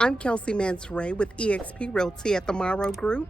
I'm Kelsey Mansray with eXp Realty at the Morrow Group.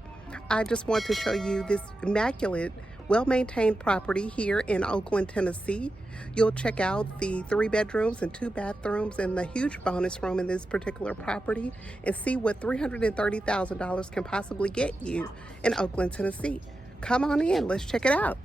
I just want to show you this immaculate, well-maintained property here in Oakland, Tennessee. You'll check out the 3 bedrooms and 2 bathrooms and the huge bonus room in this particular property and see what $330,000 can possibly get you in Oakland, Tennessee. Come on in, let's check it out.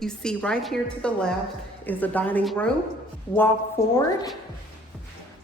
You see right here to the left is the dining room. Walk forward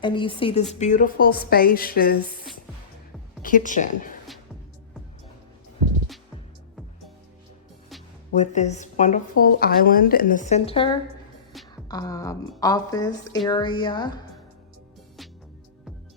and you see this beautiful, spacious kitchen with this wonderful island in the center, office area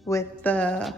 with the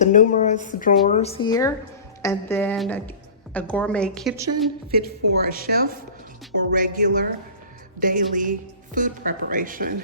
numerous drawers here, and then a gourmet kitchen fit for a chef or regular daily food preparation.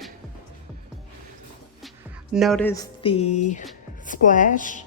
Notice the splash,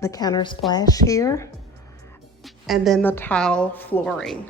the counter splash here, and then the tile flooring.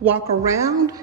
Walk around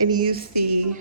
and you see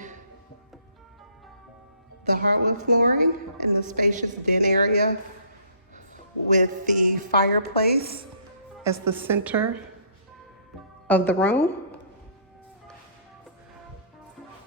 the hardwood flooring and the spacious den area with the fireplace as the center of the room.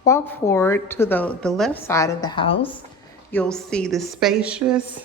Walk forward to the left side of the house. You'll see the spacious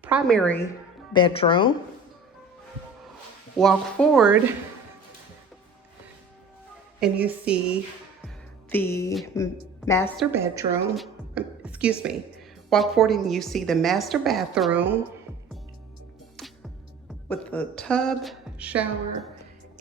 primary bedroom. Walk forward and you see the master bedroom. Walk forward and you see the master bathroom with the tub, shower,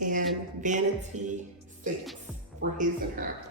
and vanity sinks for his and her.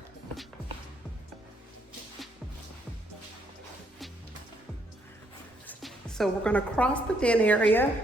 So we're gonna cross the den area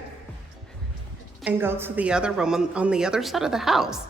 and go to the other room on the other side of the house.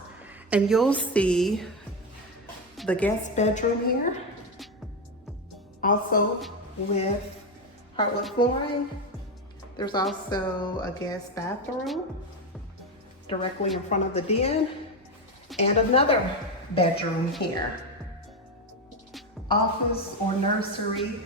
And you'll see the guest bedroom here, also with hardwood flooring. There's also a guest bathroom directly in front of the den and another bedroom here. Office or nursery.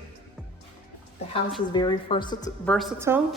The house is very versatile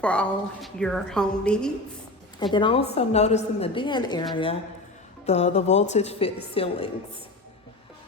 for all your home needs. And then also notice in the den area, the voltage fit ceilings.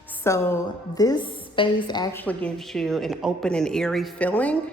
So this space actually gives you an open and airy feeling,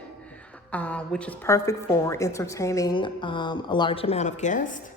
which is perfect for entertaining a large amount of guests.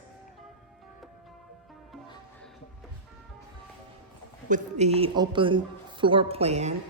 With the open floor plan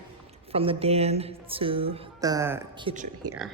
from the den to the kitchen here.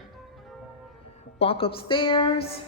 Walk upstairs.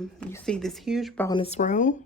You see this huge bonus room.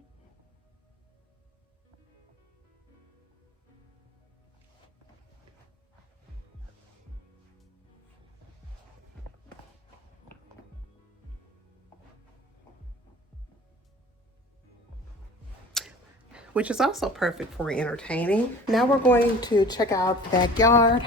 Which is also perfect for entertaining. Now we're going to check out the backyard.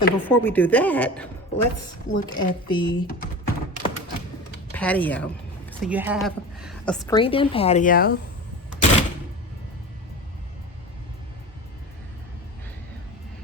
And before we do that, let's look at the patio. So you have a screened-in patio.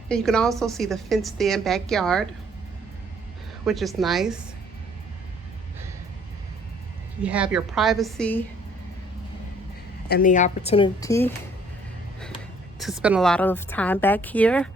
And you can also see the fenced-in backyard, which is nice. You have your privacy and the opportunity to spend a lot of time back here.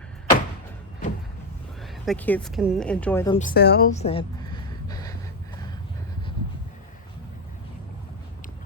The kids can enjoy themselves, and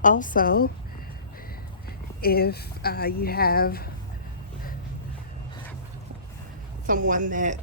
also if you have someone that's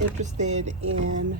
interested in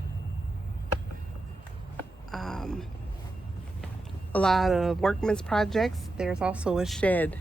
a lot of workman's projects, there's also a shed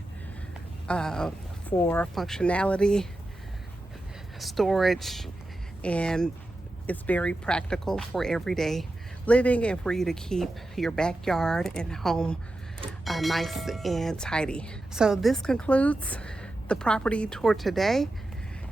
for functionality, storage, and it's very practical for everyday living and for you to keep your backyard and home nice and tidy. So this concludes the property tour today.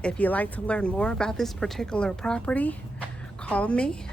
If you'd like to learn more about this particular property, call me.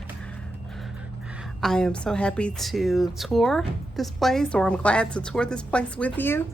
I am so happy to tour this place, or I'm glad to tour this place with you.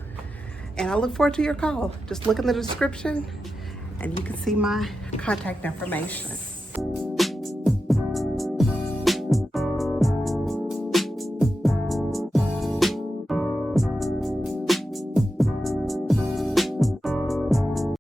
And I look forward to your call. Just look in the description and you can see my contact information.